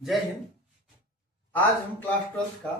जय हिंद। आज हम क्लास 12th का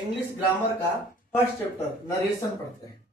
इंग्लिश ग्रामर का फर्स्ट चैप्टर नरेशन पढ़ते हैं।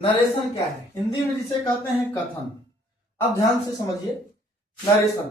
नरेशन क्या है? हिंदी में जिसे कहते हैं कथन। अब ध्यान से समझिए। नरेशन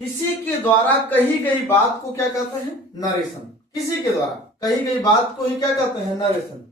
किसी के द्वारा कही गई बात को क्या कहते हैं? नरेशन। किसी के द्वारा कही गई बात को ही क्या कहते हैं? नरेशन।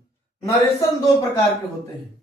नरेशन दो प्रकार के होते हैं।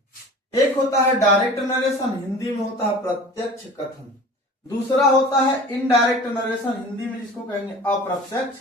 एक होता है डायरेक्ट नरेशन, हिंदी में होता है प्रत्यक्ष कथन। दूसरा होता है इनडायरेक्ट नरेशन, हिंदी में जिसको कहेंगे अप्रत्यक्ष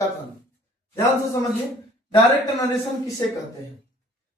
कथन। ध्यान से समझिए, डायरेक्ट नरेशन किसे कहते हैं?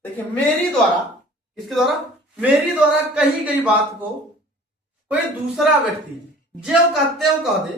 देखिए, मेरी द्वारा, किसके द्वारा? मेरी द्वारा कही गई बात को कोई दूसरा व्यक्ति ज्यों कहते हो कह दे,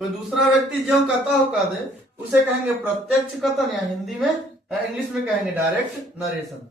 कोई दूसरा व्यक्ति ज्यों कहता हो कह दे, उसे कहेंगे प्रत्यक्ष कथन, या हिंदी में इंग्लिश में कहेंगे डायरेक्ट नरेशन।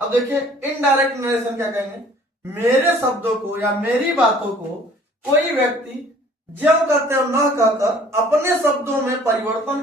अब देखिए, इनडायरेक्ट नरेशन क्या कहेंगे? मेरे शब्दों को या मेरी बातों को कोई व्यक्ति ज्यों कहते हो न कहकर अपने शब्दों में परिवर्तन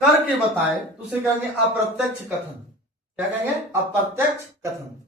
करके बताए तो उसे कहेंगे अप्रत्यक्ष कथन। क्या कहेंगे? अप्रत्यक्ष कथन।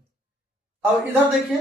अब इधर देखिए,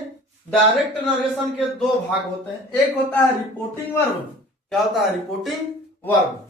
डायरेक्ट नरेशन के दो भाग होते हैं। एक होता है रिपोर्टिंग वर्ब। क्या होता है? Reporting verb.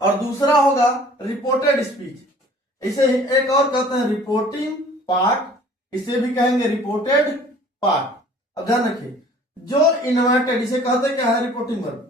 और दूसरा होगा रिपोर्टेड स्पीच। इसे एक और कहते हैं रिपोर्टिंग पार्ट, इसे भी कहेंगे रिपोर्टेड पार्ट। अब ध्यान रखिए, जो इन्वर्टेड, इसे कहते हैं क्या है? Reporting verb.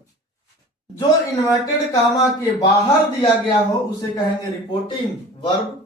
जो इन्वर्टेड कामा के बाहर दिया गया हो उसे कहेंगे रिपोर्टिंग वर्ब।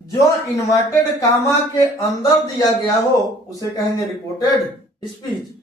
जो इन्वर्टेड कामा के अंदर दिया गया हो उसे कहेंगे रिपोर्टेड स्पीच।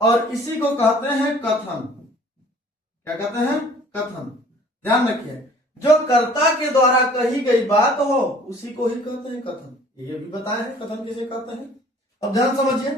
और इसी को कहते हैं कथन। क्या कहते हैं? कथन। ध्यान रखिए, जो कर्ता के द्वारा कही गई बात हो उसी को ही कहते हैं कथन। ये भी बताया है कथन किसे कहते हैं। अब ध्यान समझिए,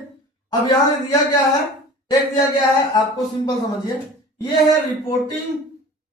अब यहां दिया गया है, एक दिया गया है, आपको सिंपल समझिए, ये है रिपोर्टिंग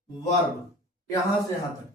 वर्ब, यहां से यहां तक।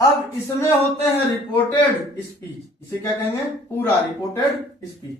अब इसमें होते हैं रिपोर्टेड स्पीच, इसे क्या कहेंगे? पूरा रिपोर्टेड स्पीच।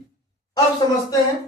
अब समझते हैं,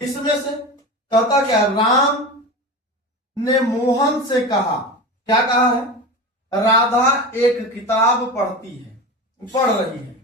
इसमें से कहता क्या? राम ने मोहन से कहा। क्या कहा है? राधा एक किताब पढ़ रही है।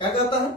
क्या कहता है?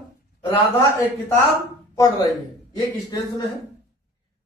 राधा एक किताब पढ़ रही है, एक स्टेंस में है।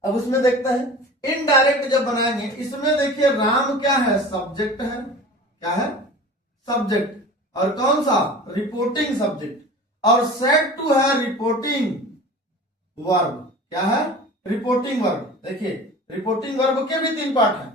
अब उसमें देखते हैं इनडायरेक्ट जब बनाएंगे, इसमें देखिए राम क्या है? सब्जेक्ट है। क्या है? सब्जेक्ट। और कौन सा? Reporting subject. और सेट टू है रिपोर्टिंग वर्ब। क्या है? Reporting verb. देखिए, रिपोर्टिंग वर्ब के भी तीन पार्ट हैं।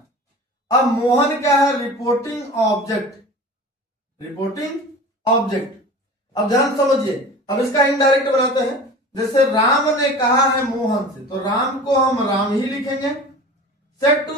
अब मोहन क्या है? Reporting object. Reporting object. अब ध्यान समझिए, अब इसका इनडायरेक्ट बनाते हैं। जैसे राम ने कहा है मोहन से, तो राम को हम राम ही लिखेंगे। सेट टू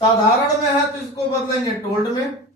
साधारण में है तो इसको बदलेंगे टोल्ड में।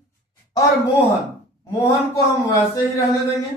और मोहन को हम वैसे ही रहने देंगे।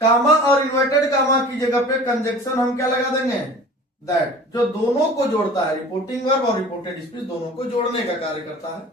कामा और इन्वर्टेड कामा की जगह पे कंजक्शन हम क्या लगा देंगे? दैट, जो दोनों को जोड़ता है, रिपोर्टिंग वर्ब और रिपोर्टेड स्पीच दोनों को जोड़ने का कार्य करता है।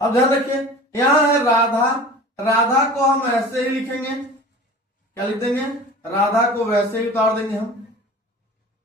अब ध्यान रखिए, यहां है राधा, राधा को हम ऐसे ही लिखेंगे। क्या लिख देंगे? राधा को वैसे ही उतार देंगे हम।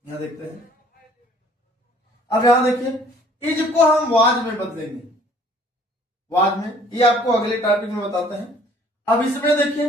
यहां देखते हैं, अब यहां देखिए, इज को हम वाज में बदलेंगे। वाज में, ये आपको अगले टॉपिक में बताते हैं। अब इसमें देखिए,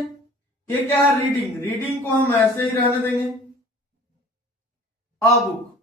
ये क्या है? रीडिंग। रीडिंग को हम ऐसे ही रहने देंगे। अ बुक,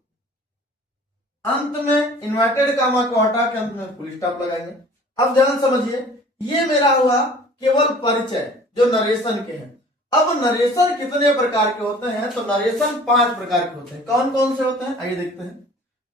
अंत में इन्वर्टेड कामा को हटा के अंत में फुल स्टॉप लगाएंगे। अब ध्यान समझिए, ये मेरा हुआ केवल परिचय जो नरेशन के हैं। अब नरेशन कितने प्रकार के होते हैं? तो नरेशन 5 प्रकार के होते हैं। कौन कौन से होते हैं? आइए देखते हैं।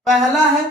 पहला है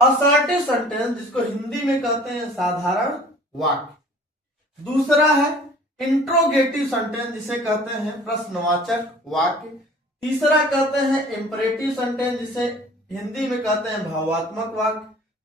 असर्टिव सेंटेंस, जिसको हिंदी में कहते हैं साधारण वाक्य। दूसरा है इंट्रोगेटिव सेंटेंस, जिसे कहते हैं प्रश्नवाचक वाक्य। तीसरा कहते हैं इंपरेटिव सेंटेंस, जिसे हिंदी में कहते हैं भावात्मक वाक्य।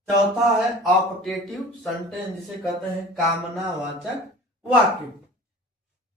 चौथा है ऑप्टेटिव सेंटेंस, जिसे कहते हैं कामनावाचक वाक्य।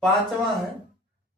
पांचवा है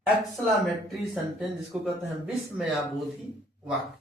एक्सक्लेमेटरी सेंटेंस, जिसको कहते हैं विस्मयाबोधी वाक्य।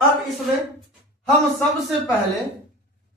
अब इसमें हम सबसे पहले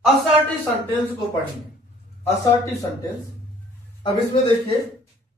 असर्टिव सेंटेंस को पढ़ेंगे। असर्टिव सेंटेंस, अब इसमें देखिए,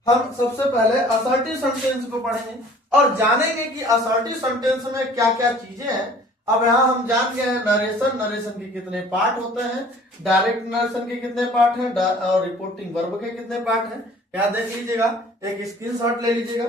हम सबसे पहले असर्टिव सेंटेंस को पढ़ेंगे और जानेंगे कि असर्टिव सेंटेंस में क्या क्या चीजें हैं। अब यहां हम जान गए हैं नरेशन, नरेशन के कितने पार्ट होते हैं, डायरेक्ट नरेशन के कितने पार्ट हैं, और रिपोर्टिंग वर्ब के कितने पार्ट हैं। यहां देख लीजिएगा, एक स्क्रीनशॉट ले लीजिएगा।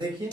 देखिए,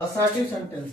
असर्टिव सेंटेंस,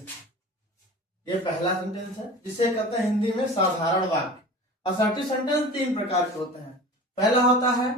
ये पहला सेंटेंस है जिसे कहते हैं हिंदी में साधारण वाक्य। असर्टिव सेंटेंस 3 प्रकार के होते हैं। पहला होता है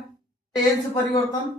टेंस परिवर्तन,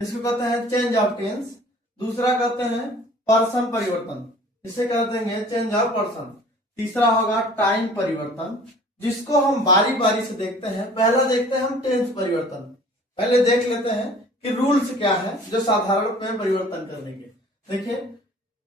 इसको कहते हैं चेंज ऑफ टेंस। दूसरा कहते हैं पर्सन परिवर्तन, इसे कहते हैं चेंज ऑफ पर्सन। तीसरा होगा टाइम परिवर्तन, जिसको हम बारी बारी से देखते हैं। पहला देखते हैं हम टेंस परिवर्तन। पहले देख लेते हैं कि रूल्स क्या है जो साधारण में परिवर्तन करने के। देखिए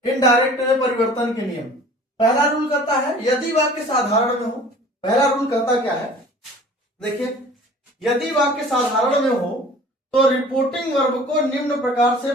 इनडायरेक्ट में परिवर्तन के नियम। पहला रूल कहता है यदि वाक्य साधारण में हो। पहला रूल कहता क्या है, देखिए यदि वाक्य साधारण में हो तो रिपोर्टिंग वर्ब को निम्न प्रकार से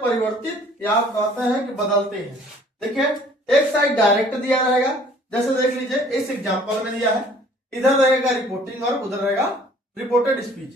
परिवर्तित या आप कहते हैं कि बदलते हैं। देखिए एक साइड डायरेक्ट दिया रहेगा, जैसे देख लीजिए इस एग्जांपल में दिया है, इधर रहेगा रिपोर्टिंग वर्ब, उधर रहेगा रिपोर्टेड स्पीच।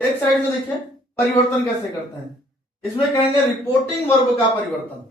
एक साइड में देखिए परिवर्तन कैसे करते हैं, इसमें कहेंगे रिपोर्टिंग वर्ब का परिवर्तन।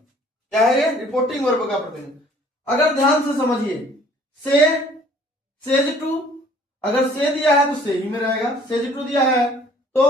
क्या है ये? रिपोर्टिंग वर्ब का परिवर्तन। अगर ध्यान से समझिए, सेज टू, अगर से दिया है तो से ही में रहेगा, सेज टू दिया है तो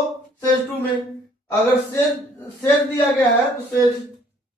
सेज टू में। अगर सेज दिया गया है तो सेज,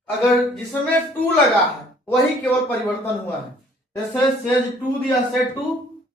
अगर जिसमें टू लगा है वही केवल परिवर्तन हुआ है। जैसे सेज टू दिया, सेज टू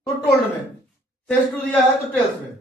तो टोल्ड में, सेज टू दिया है तो टेल्स में।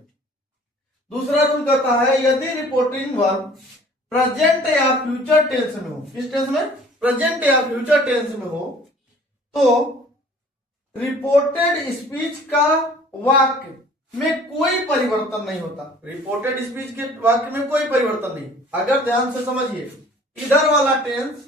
दूसरा रूल कहता है यदि रिपोर्टिंग वर्ब प्रेजेंट या फ्यूचर टेंस में हो, किस टेंस में? प्रेजेंट या फ्यूचर टेंस में हो, तो रिपोर्टेड स्पीच का वाक्य में कोई परिवर्तन नहीं होता। रिपोर्टेड स्पीच के वाक्य में कोई परिवर्तन नहीं। अगर ध्यान से समझिए, इधर वाला टेंस,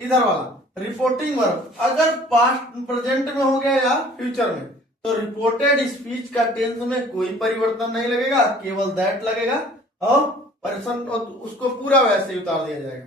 इधर वाला रिपोर्टिंग वर्ब अगर पास्ट प्रेजेंट में हो गया या फ्यूचर में, तो रिपोर्टेड स्पीच का टेंस में कोई परिवर्तन नहीं लगेगा, केवल दैट लगेगा और पर्सन उसको पूरा वैसे ही उतार दिया जाएगा।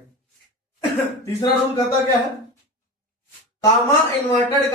तीसरा रूल कहता क्या है, कामा इन्वर्टेड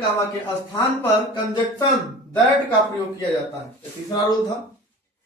कामा के स्थान पर कंजक्शन दैट का प्रयोग किया जाता है। ये तीसरा रूल था।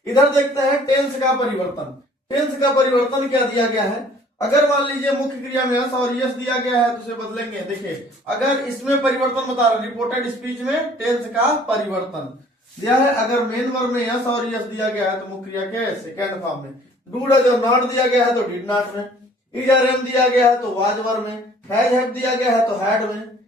इधर देखते हैं टेंस का परिवर्तन। टेंस का परिवर्तन क्या दिया गया है, अगर मान लीजिए मुख्य क्रिया में यस और यस दिया गया है तो उसे बदलेंगे। देखिए अगर इसमें परिवर्तन बता रहा है, रिपोर्टेड स्पीच में टेंस का परिवर्तन दिया है। अगर मेन वर्ब में यस और यस दिया गया है तो मुख्य क्रिया के सेकंड फॉर्म में। डू डज और नॉट दिया गया है तो डिड नॉट में। इज और एम दिया गया है तो वाज वर्ब में। हैज हैव दिया गया है तो हैड में।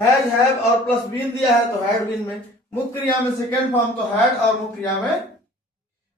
हैज हैव और प्लस बीन दिया है तो हैड बीन में। मुख्य क्रिया में सेकंड फॉर्म तो हैड, और मुख्य क्रिया में,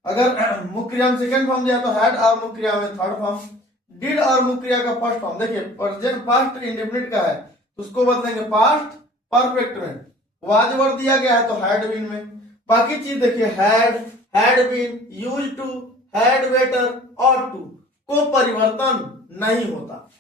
अगर मुख्य क्रिया में सेकंड फॉर्म दिया तो हैड, और मुख्य क्रिया में थर्ड फॉर्म। डिड और मुख्य क्रिया का फर्स्ट फॉर्म। देखिए प्रेजेंट पास्ट इंडेफिनिट का है तो उसको बदलेंगे पास्ट परफेक्ट में। वाज वर्ब दिया गया है तो हैड बीन में। बाकी चीज देखिए had been, used to, had better और टू को परिवर्तन नहीं होता।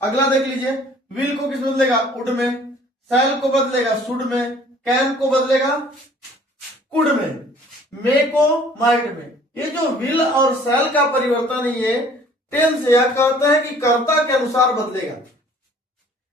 अगला देख लीजिए, विल को किस बदलेगा? वुड में। शैल को बदलेगा शुड में। कैन को बदलेगा कुड में। मे को माइट में। ये जो विल और शैल का परिवर्तन है ये टेंस या कहते हैं कि कर्ता के अनुसार बदलेगा।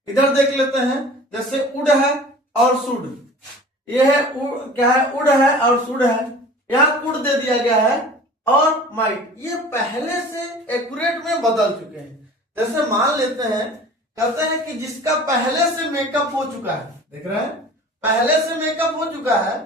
इधर देख लेते हैं, जैसे उड है और शुड, ये है क्या है? उड है और शुड है। यहाँ कुड दे दिया गया है और माइट, ये पहले से एक्यूरेट में बदल चुके हैं। जैसे मान लेते हैं, कहते हैं कि जिसका पहले से मेकअप हो चुका है, देख रहे हैं, पहले से मेकअप हो चुका है,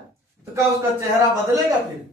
तो क्या उसका चेहरा बदलेगा? फिर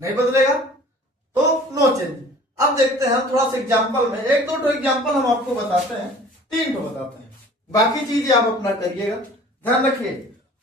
नहीं बदलेगा, तो नो चेंज। अब देखते हैं थोड़ा सा एग्जांपल में, एक दो एग्जांपल हम आपको बताते हैं, 3 बताते हैं, बाकी चीजें आप अपना करिएगा। ध्यान रखिए,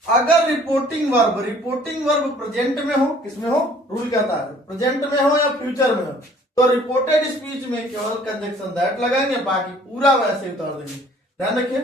अगर रिपोर्टिंग वर्ब प्रेजेंट में हो, किसमें हो? रूल कहता है प्रेजेंट में हो या फ्यूचर में हो, तो रिपोर्टेड स्पीच में केवल कंजक्शन दैट लगाएंगे, बाकी पूरा वैसे उतार देंगे। ध्यान रखिए,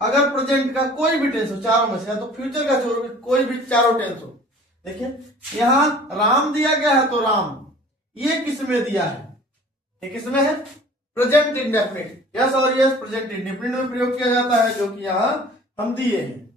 अगर प्रेजेंट का कोई भी टेंस हो चारों में से, तो फ्यूचर का कोई भी चारों टेंस हो। देखिए यहां राम दिया गया है तो राम, ये किसमें दिया है? ये किसमें है? Present indefinite. यस और यस प्रेजेंट इंडेफिनिट में प्रयोग किया जाता है, जो कि यहाँ हम दिए हैं।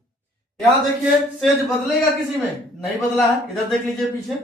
यहां देखिए सेज बदलेगा किसी में? नहीं बदला है। इधर देख लीजिए पीछे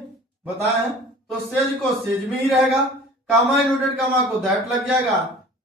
बताया है, तो सेज को सेज में ही रहेगा। कामा इन्वर्टेड कामा को दैट लग जाएगा,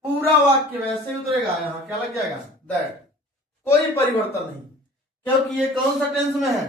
पूरा वाक्य वैसे ही उतरेगा। यहाँ क्या लग जाएगा? दैट। कोई परिवर्तन नहीं, क्योंकि ये कौन सा टेंस में है?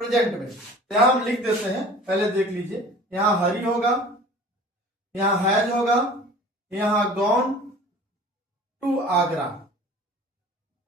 प्रेजेंट में। तो यहां हम लिख देते हैं, पहले देख लीजिए, यहाँ हरी होगा, यहाँ हैज होगा, यहाँ gone to Agra,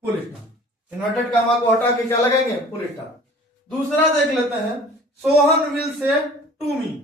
full stop. Inverted comma को हटा के क्या लगाएंगे? Full stop. दूसरा देख लेते हैं, Sohan will say to me.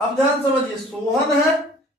अब ध्यान समझिए, सोहन है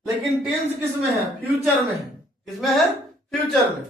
लेकिन टेंस किस में है? फ्यूचर में है। किसमें है? फ्यूचर में।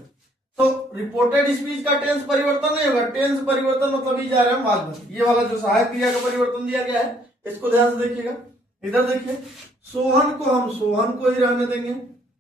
तो रिपोर्टेड स्पीच का टेंस परिवर्तन नहीं होगा। टेंस परिवर्तन मतलब ही जा रहे हैं आज में। ये वाला जो सहायक क्रिया का परिवर्तन दिया गया है इसको ध्यान से देखिएगा। इधर देखिए, सोहन को हम सोहन को ही रहने देंगे,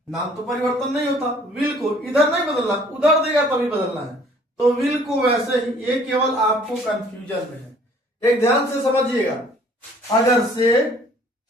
नाम तो परिवर्तन नहीं होता। विल को इधर नहीं बदलना, उधर देगा तभी बदलना है। तो विल को वैसे ही, ये केवल आपको कंफ्यूजन में है। एक ध्यान से समझिएगा, अगर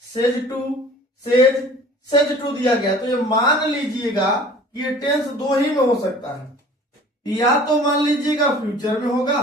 सेज टू, सेज टू दिया गया तो ये मान लीजिएगा कि ये टेंस दो ही में हो सकता है। या तो मान लीजिएगा फ्यूचर में होगा,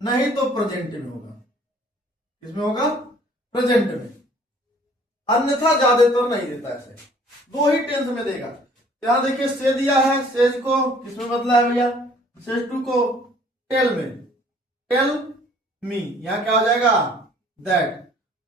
नहीं तो प्रेजेंट में होगा। किसमें होगा? प्रेजेंट में। अन्यथा ज्यादातर नहीं देता, ऐसे दो ही टेंस में देगा। यहां देखिए से दिया है, सेज को किसमें बदला है भैया? सेज टू को टेल में, टेल मी। यहां क्या हो जाएगा? दैट।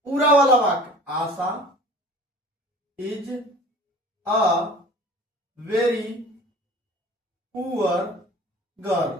पूरा वाला वाक्य, Asha is a very poor girl,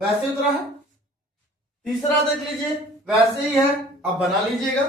वैसे उतरा है। तीसरा देख लीजिए, वैसे ही है, अब बना लीजिएगा।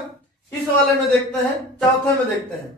इस वाले में देखते हैं, चौथे में देखते हैं।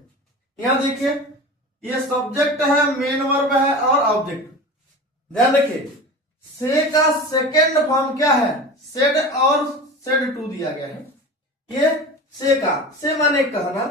यहां देखिए, ये सब्जेक्ट है, मेन वर्ब है और ऑब्जेक्ट। ध्यान रखिए, से का सेकेंड फॉर्म क्या है? सेड और सेड टू दिया गया है। ये से का, से माने कहना,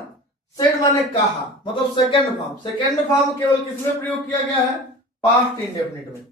सेड माने कहा, मतलब सेकेंड फॉर्म। सेकेंड फॉर्म केवल किसमें प्रयोग किया गया है? पास्ट इंडेफिनिट में।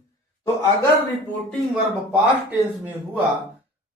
तो अगर रिपोर्टिंग वर्ब पास्ट टेंस में हुआ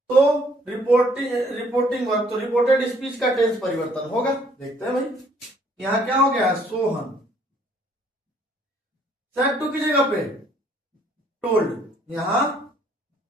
तो रिपोर्टिंग वर्ब, तो रिपोर्टेड स्पीच का टेंस परिवर्तन होगा। देखते हैं भाई, यहां क्या हो गया? सोहन। सेड टू की जगह पे टोल्ड, यहां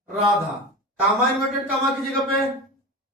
राधा। कामा इन्वर्टेड कामा की जगह पे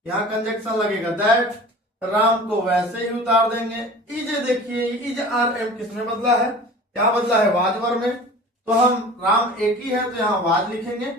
यहां कंजक्शन लगेगा दैट। राम को वैसे ही उतार देंगे। इज देखिए, इज आर एम किसमें बदला है? क्या बदला है? वाज वर्ब में। तो हम राम एक ही है तो यहां वाज लिखेंगे,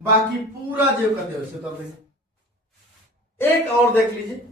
बाकी पूरा जेब का देव से कर देंगे। एक और देख लीजिए,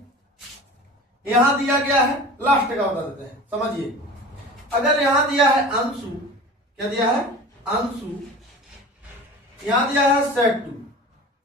यहां दिया गया है, लास्ट का बता देते हैं, समझिए। अगर यहां दिया है अंशु, क्या दिया है? अंशु। यहां दिया है सेड टू,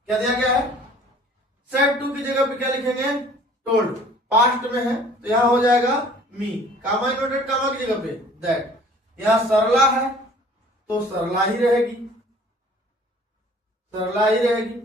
क्या दिया गया है? सेड टू की जगह पे क्या लिखेंगे? टोल्ड। पास्ट में है तो यहां हो जाएगा मी। कामा इन्वर्टेड कामा की जगह पे दैट। यहां सरला है तो सरला ही रहेगी, सरला ही रहेगी।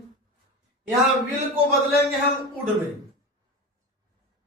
यहां विल को बदलेंगे हम उड में,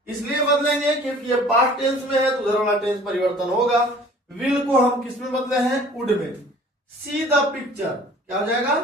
इसलिए बदलेंगे क्योंकि ये पास्ट टेंस में है तो उधर वाला टेंस परिवर्तन होगा। विल को हम किस में बदले हैं? उड में। सी द पिक्चर, क्या हो जाएगा?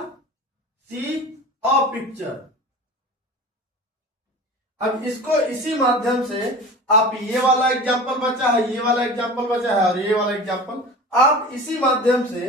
सी अ पिक्चर। अब इसको इसी माध्यम से आप, ये वाला एग्जाम्पल बचा है, ये वाला एग्जाम्पल बचा है और ये वाला एग्जाम्पल, आप इसी माध्यम से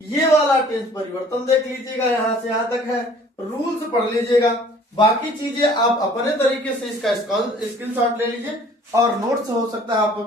ये वाला टेंस परिवर्तन देख लीजिएगा। यहां से यहां तक है, रूल्स पढ़ लीजिएगा। बाकी चीजें आप अपने तरीके से इसका स्क्रीनशॉट ले लीजिए और नोट्स हो सकता है आप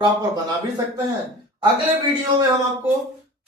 प्रॉपर बना भी सकते हैं। अगले वीडियो में हम आपको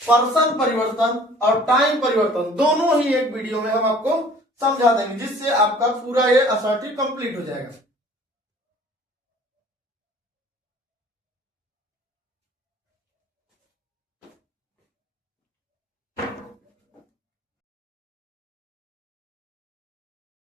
पर्सन परिवर्तन और टाइम परिवर्तन दोनों ही एक वीडियो में हम आपको समझा देंगे, जिससे आपका पूरा ये असर्टिव कंप्लीट हो जाएगा।